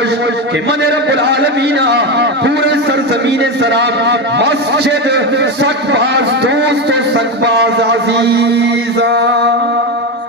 گوش کہ من رب العالمین پورے سرزمین سراب مسجد سکباز دوست و سکباز عزیز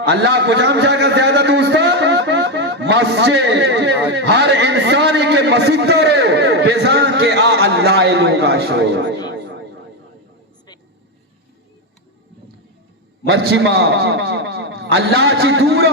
اللہ کو جام جاگا زیادہ دوستا مسجد ہر انسانی کے مسجد رو بیزان کے اللہ لوگا شو مرچی ماں اللہ چی دورا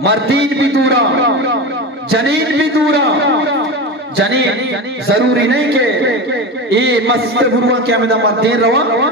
مردین بھی دورا جنین بھی دورا جنین ضروری نہیں کہ اے مسجد بروان کیا میدہ مردین روا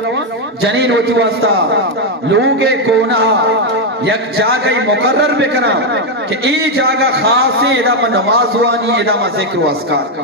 جنین ہوتی واسطہ لوگے کونا یک جاگہ مقرر بکنا کہ اے جاگہ خاص ہے ایدہ میں نماز ہوانی ایدہ میں ذکر و اذکار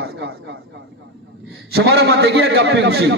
شمارہ میں دیکھئے گپی گوشی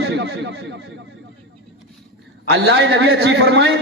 اللہ نبی اچھی فرمائیں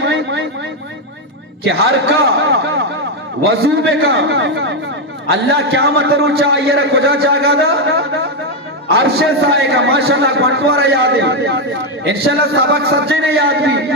کہ ہر کا وضو بے کا اللہ قیامت رو چاہیے رہا کجا جاگا دا عرش سائے کا ماشاءاللہ کنٹوارا یاد ہے انشاءاللہ سبق سبجے نے یاد بھی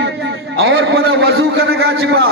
اور پدا وضو کرنے کا چپا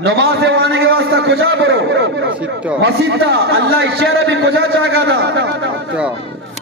نماز وانے کے واسطہ کجا برو مسجد دا اللہ اشارہ بھی کجا جاگا دا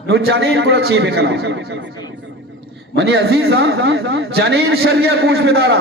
نو جانین کلا چی بے کنا منی عزیزاں جنین شریعہ کوش بدارا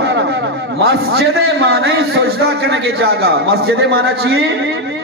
مسجد معنی سجدہ کرنے کے جاگا مسجد معنی چیئے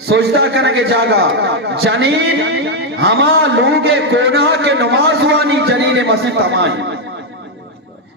سجدہ کرنے کے جاگا جنین ہما لوگے کونا کے نماز وانی جنین مسجد تمائیں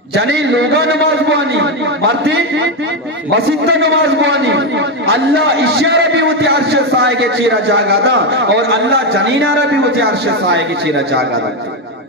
جنین لوگا نماز بوانی مردی مسجد تا نماز بوانی اللہ اشارہ بھی ہوتی عرش سائے کے چیرہ جاگا دا اور اللہ جنینہ بھی ہوتی عرش سائے کے چیرہ جاگا دا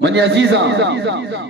منی عزیزاں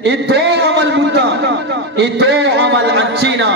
یہ دو عمل بودتا یہ دو عمل انچینا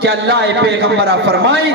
کہ اللہ پیغمبرہ فرمائی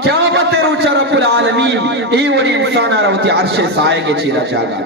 قیامت روچہ رب العالمین ای وری انسانہ رہوتی عرش سائے کے چیرہ جاگا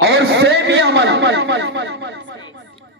اور سیمی عمل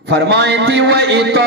فرمائیں تھی وَإِطَامُ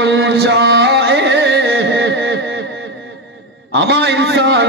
الْجَائِعِ اما انسان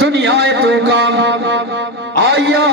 دنیا تو کام آیا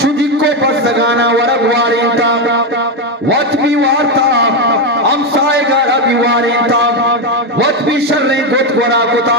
شدی کو پس سگانا ورگ وارینتا وقت بھی وارتا ہم سائے گا ربی وارینتا وقت بھی شرریں گت گورا کتا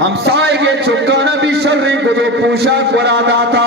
ہم سائے گے چکانا بھی شرریں گتو پوشا گورا داتا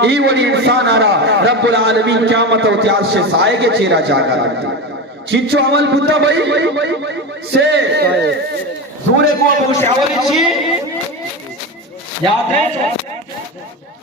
ای وڑی انسان آرہ رب العالمین قیامت ہوتی عرش سائے گے چیرہ جاگا رکھتا چنچو عمل بودتا بھائی سے زورے کو پوشے اولی چی یاد ہے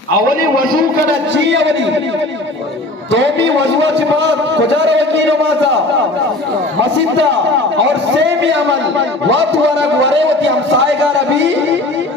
اولی وضو کنا چی اولی دومی وضوہ چپا کجا روکی نمازا مسیدہ اور سیمی عمل وقت ورگ ورے ہوتی ہم سائے گا ربی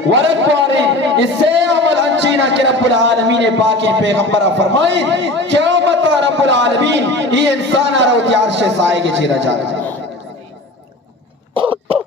ورگ پارے اس سے عمل انچینا کہ رب العالمین پاکی پیغمبرہ فرمائی قیامت رب العالمین یہ انسان آ رہا ہوتی عرش سائے کے چیرہ جاتا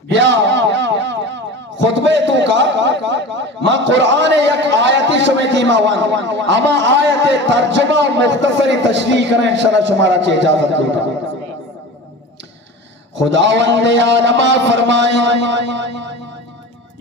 بیا خطبے تو کا ما قرآن یک آیتی شمیتی ماوان اما آیت ترجمہ مختصری تشریح کریں انشاءاللہ شمارا چے اجازت دیتا خداوند عالمہ فرمائیں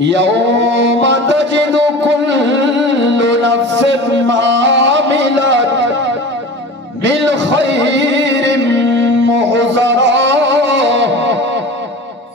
یوم تجد کل نفس ما عملت من خیر محضرا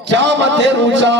قیامت روچا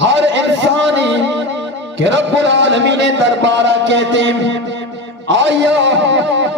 ہر انسانی کہ رب العالمین دربارہ کہتے ہیں آیا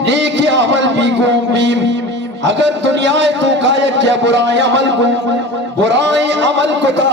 نیک عمل بھی گوم بھی اگر دنیا تو کائک کیا برائی عمل گوم برائی عمل کتا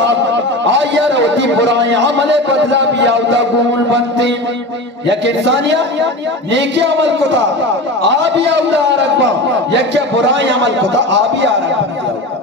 آیا روتی برائی عمل بدلا بھی آوتا گول بنتے یک انسانیہ نیک عمل کتا آبی آوتا رکبا یک کیا برائی عمل کتا آبی آرکبا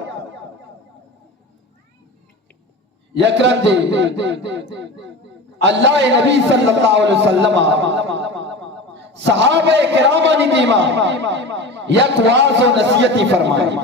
یکرم دے اللہ نبی صلی اللہ علیہ وسلم صحابہ کرامہ ندیمہ یک واضح و نصیحتی فرمائی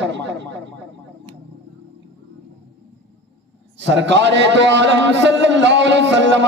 سرکار دو عالم صلی اللہ علیہ وسلم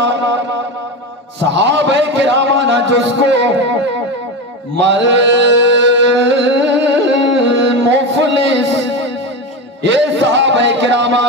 صحابہ کرامہ نہ جس کو مل مفلس یہ صحابہ کرامہ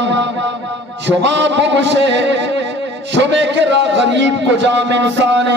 شما بگشے شمے کرا غریب کو جام انسان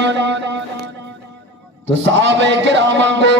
تو صحابہ کرامہ کو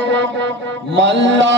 ملا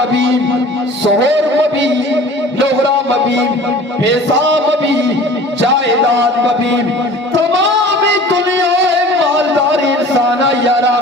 مبین سہور مبین لغرا مبین پیسہ مبین جائیداد مبین تمام دنیا مالدار انسان یارا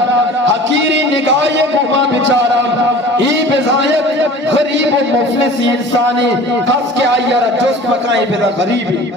حقیری نگاہ گما بچارا ای بزایت غریب و مفلس انسانی کس کے آئیارا جست مکائیں بدا غریبی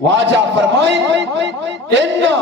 واجہ فرمائیں انہا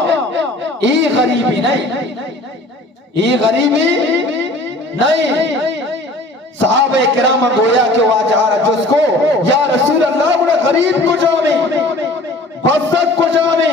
ای غریبی نہیں ای غریبی نہیں صحابہ کرام گویا کہ واجہ رہا جس کو یا رسول اللہ بڑا غریب کو جانے بسط کو جانے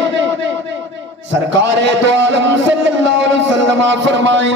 سرکار دو عالم صلی اللہ علیہ وسلم فرمائیں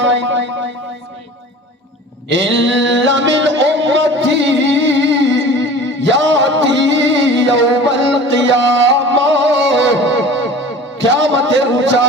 اِلَّا مِنْ أُمَّتِي یاتی یوم القیامہ قیامت رجا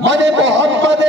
من محمد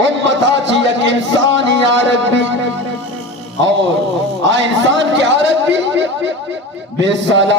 امتا چی یک انسان یا ربی اور آ انسان کی عرب بھی بصلاة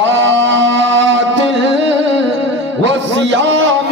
و صیام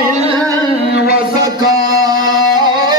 و زکاة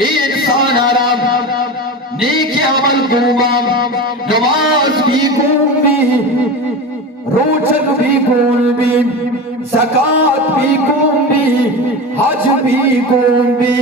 انسان عرب نیک عمل گوام نماز بھی گون بھی روچن بھی گون بھی زکاة بھی گون بھی حج بھی گون بھی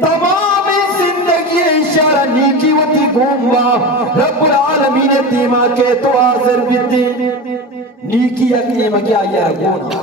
تمام زندگی اشارہ نیکی وتی گونوا رب العالمین تیما کے تو حاضر بیتی نیکی اکنی مگیا یا گونا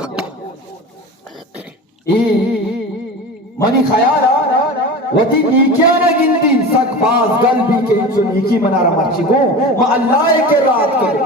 منی خیالا وتی نیکیانا گندی سک باز قلبی کے انچو نیکی منارا مرچی گون ما اللہ کے رات کرے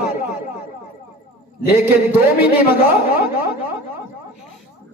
لیکن دو مہینے مگا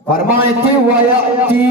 فرمائے تھی وَيَأْتِي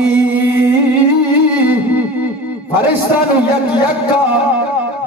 فرشتانو یک یک کا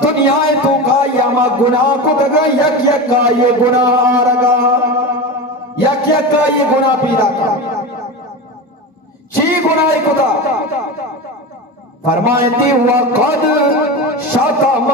دنیا تو کا یاما گناہ کو دگا یک یک کا یہ گناہ آرگا یک یک کا یہ گناہ پیدا کا چی گناہ کو دا فرمائے تھی وَقَدْ شَتَمَ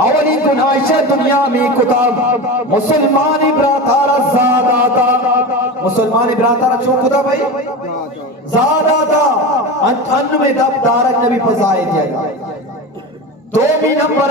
اولی گناہش دنیا میں کتاب مسلمانی براتارا زیادہ دا مسلمانی براتارا چھو کتا بھائی زیادہ دا ان میں دب دارک نبی پزائے دیا دومی نمبر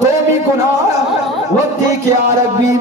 دومی گناہ وقتی کی عربی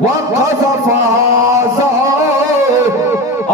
وقذف آزا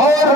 اور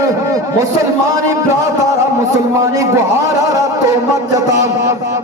مسلمانی براتارا مسلمانی گوھارا تو مت جتا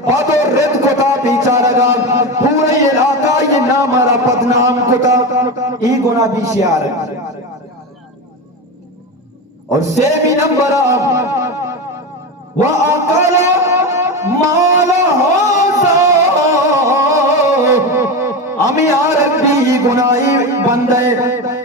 بد و رد کتا بیچارگا پورے علاقہ یہ نام را بدنام کتا ای گناہ بھی شیار ہے اور سیمی نمبر وَأَقَلَ مَالَ حَوْزَ ہمیں عربی گناہی بندے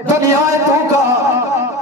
دنیا تو کا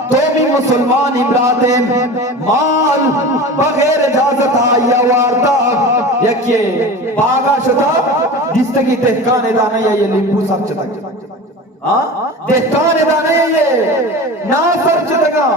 تو بھی مسلمان امراتے مال بغیر اجازت آیا وارتا یکیے باغا شتا جستگی تحکانے دانا یہ لیمبو سب چتا تحکانے دانا یہ نا سب چتا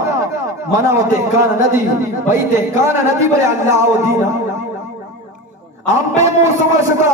منا وہ تحکانا ندی بھئی تحکانا ندی بھئی اللہ و دینا امبے موسم شتا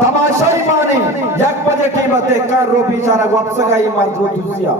تماشائی مانے یک بجے ٹیمہ تحکان رو بیچارہ گوپ سکائی مرد رو دوسیا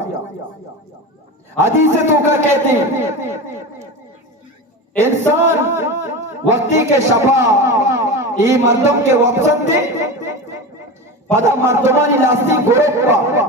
حدیث تو کا کہتی انسان وقتی کے شفا ای مردم کے وقت تھی پدا مردمانی لاستی گروپا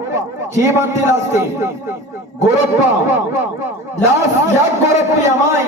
چی بنتی لاستی گروپا لاست یک گروپی امائی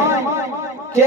کہ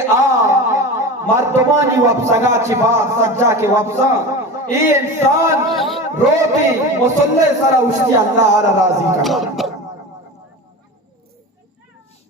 مردمانی وپسگا چی بات سجا کے وپسا ای انسان روتی مسلح سرا اشتی اللہ آرہ راضی کرنا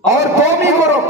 اور دومی گروپ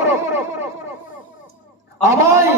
امائی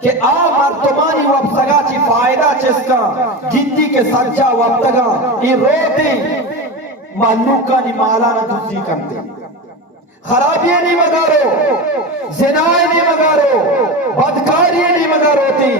کہ مردمانی وپسگا چی فائدہ چسکا گندی کے سجا وپتگا ای روتی محلوکانی مالانا دوزی کرتے خرابیاں نہیں مگارو زنائیں نہیں مگارو بدکاریاں نہیں مگاروتی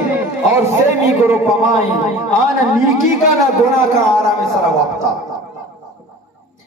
اور سیمی گروپ امائی آنا نیکی کا نہ گناہ کا آرام سرا وقتا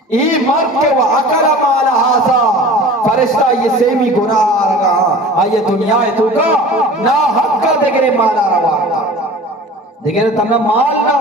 ای مرد کے وعقل مالا حاضا فرشتہ یہ سیمی گناہ آرگا آئیے دنیا تو کا نا حق کا دگرے مالا روا دگرے تمنا مال نا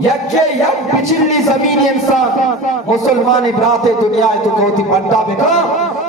یکے یک پچھلی زمینی انسان مسلمان براتے دنیا تو ہوتی پڑھتا بکا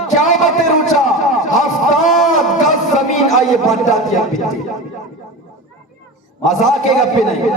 کیا بتے روچا ہفتاد گز زمین آئیے بانٹاتی ہے پیتی مذاق کے گپے نہیں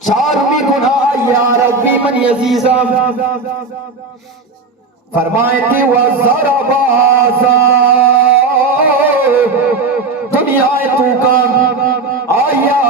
چارمی گناہ یا ربی من عزیزہ فرمائے تھی وَزَرَبَ آزَا دنیا تو کا آیا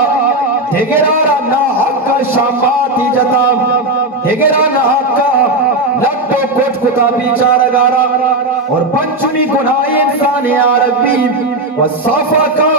دھگرارا نا حق کا شاماتی جتا دھگرارا حق کا لٹو کوٹ کتا بیچارہ گارا اور پنچمی گناہ انسان یا ربی وصفہ کا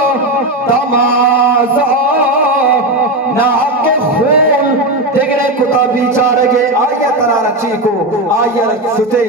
تمازا نا حق کے خون دھگرے کتا بیچارہ گے آیا ترارا چیکو آیا شتے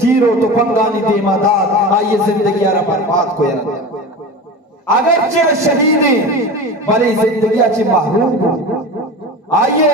تیرو تو پنگانی دیما داد آئیے زندگی آرہ برباد کو یرد اگرچہ شہیدیں بلے زندگی اچھی محروم کو آئیے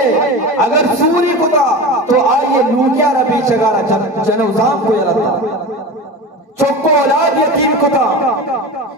اگر سوری کتا تو آئیے لوگیا ربی چگارا جنوزام کو یرد چکو اولاد یتیم کتا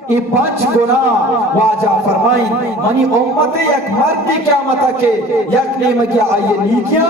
ای پانچ گناہ واجہ فرمائیں منی امت یک مردی قیامتا کے یک نیم کیا آئیے نیکیاں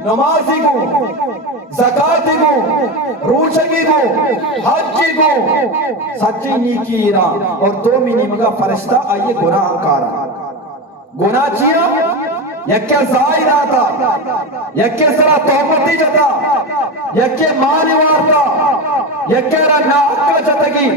نمازی گو زکاة گو روچگی گو حجی گو سچی نیکی ایران اور دو نیم کا فرشتہ آئیے گناہ انکارا گناہ چیرا یکے زائر آتا یکے سرا تومتی جتا یکے مالی وارتا یکے را ناحق کا جتگی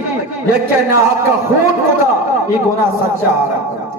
یکے ناحق کا خون کتا یہ گناہ سچا آرہا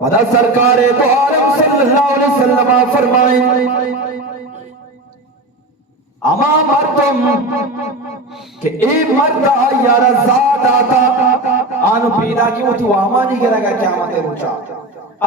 ودا سرکار دو عالم صلی اللہ علیہ وسلم فرمائیں اما مردم کہ اے مرد آئیارا زاد آتا آنو پیدا کی وہ تو آمانی گرہ گا قیامت روچا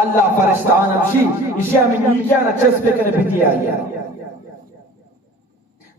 اللہ فرشتہ آنمشی اسی ہمیں نیکیا نا چس پہ کرنے بھی آئیارا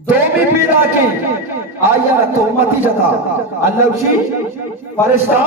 دومی پیدا کی آئیارا تو امتی جتا اللہ اسی فرشتہ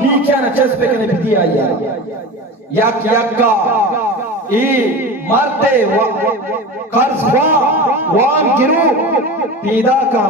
نیکیا نا چس پہ کرنے بھی آئیارا یک یکا ای مرتے قرض وام گرو پیدا کا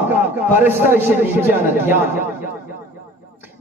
فرشتہ اسے نیکیاں دیان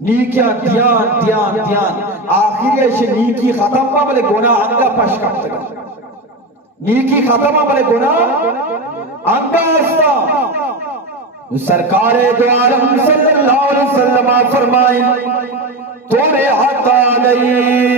نیکیاں دیان آخری اسے نیکی ختم ہوا بلے گناہ انگا پش کرتے گا نیکی ختم ہوا بلے گناہ انگا استا سرکار دو عالم صلی اللہ علیہ وسلم فرمائیں توڑے حتا نہیں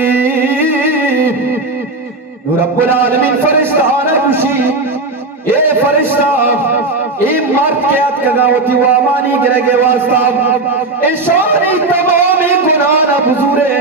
رب العالمین فرشتہ آنا کشی اے فرشتہ اے مرد کے ہاتھ کا گاوتی وامانی گرگے واسطہ اے شانی تمامی گناہ بزورے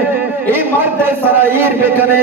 اے مرد سرائیر بکنے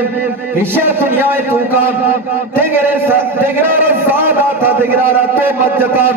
ہشہ دنیا تو کا دگرارا زاد آتا دگرارا تو مت جتا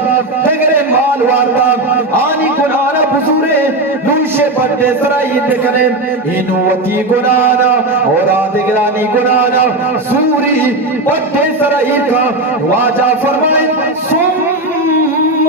دگرے مال وارتا آنی گناہ بزورے نوشے پڑھتے سرائیر بکنے انوتی گناہ اور آدگرانی گناہ سوری پڑھتے سرائیر کا واجہ فرمائیں ثم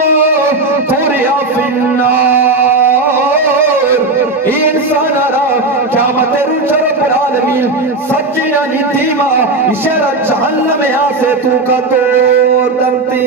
تریا فی النار انسان آرہ قیامت روچ رب العالمین سچینا نیتیما اشارہ جہنم آسے تو کا توڑ دمتے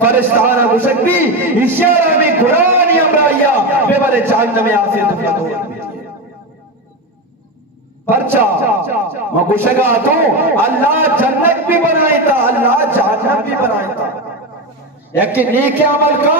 فرشتانہ گشک بھی اشارہ میں قرآنی امرائیہ بے بارے جہنم آسے تو کا توڑ دمتے پرچا میں گشگا تو اللہ جنت بھی بنائے تھا اللہ جہنم بھی بنائے تھا یکی نیک عمل کا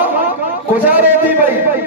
کجا رہتی بھئی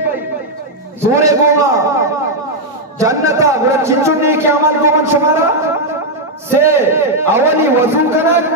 سورے گوما جنتا گرہ چنچن نیک عمل کو من شمارا سے اولی وضو کنک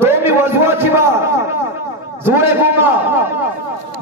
دومی وضو چبا سورے گوما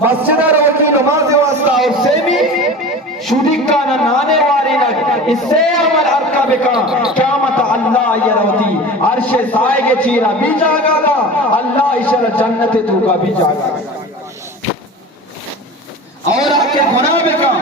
مسجدہ روکی نماز واسطہ اور سیمی شودی کانا نانے واری نک اس سے عمل ارکا بکا قیامت اللہ یروتی عرش سائے گے چیرہ بھی جاگا دا اللہ اشارہ جنت تو کا بھی جاگا اور آکے گناہ بکا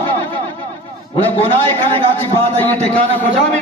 وہ گناہ کنے گا چی بات ہے یہ ٹھکانا کو جا میں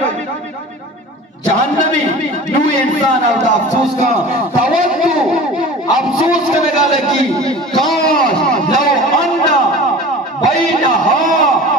جہنمی نو انسان ہوتا افسوس کا توتو افسوس کرنے گا لکی کاش لو انہ بینہا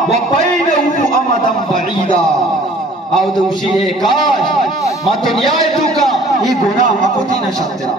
و بینہو امدن بعیدہ او دوشی اے کاش ما دنیای تو کا یہ گناہ مکتی نہ شترا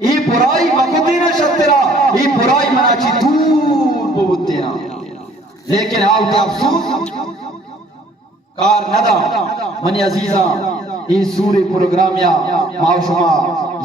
یہ برائی مکتی نہ شترا یہ برائی مناچی دور بہت دینا لیکن آوتے افسوس کار ندا منی عزیزاں یہ سوری پروگرام یا معاشمہ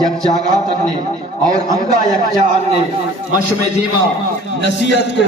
یک جاگہ تکنے اور انگا یکجان نے مشم دیما نصیحت کو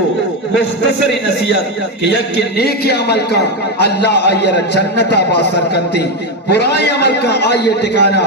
مختصری نصیحت کہ یک نیک عمل کا اللہ آئیر جنت آباسر کرتی برائی عمل کا آئیر ٹکانا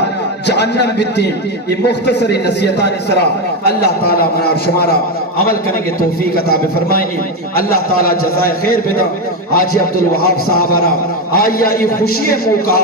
جہنم بیتی یہ مختصری نصیحتانی سرا اللہ تعالیٰ منار شمارا عمل کرنے کے توفیق عطا فرمائنی اللہ تعالیٰ جزائے خیر بدا حاجی عبدالوہاب صاحب را آئیا یہ خوشی موقع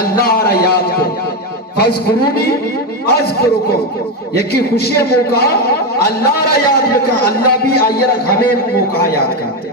اللہ را یاد کو فَاذْكُرُونِي أَذْكُرُكُمْ یکی خوشی موقع اللہ را یاد بکا اللہ بھی آئیر ہمیں موقع یاد کرتے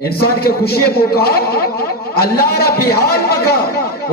انسان کے خوشی موقع اللہ را بیحال بکا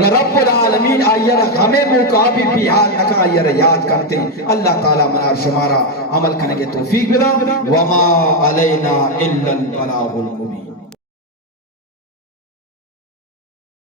رب العالمین آئیر ہمیں موقع بھی بیحال بکا آئیر یاد کرتے اللہ تعالیٰ منار شمارا عمل کرنے کے توفیق بدا وَمَا عَلَيْنَا إِلَّا الْبَلَاغُ الْمُبِينَ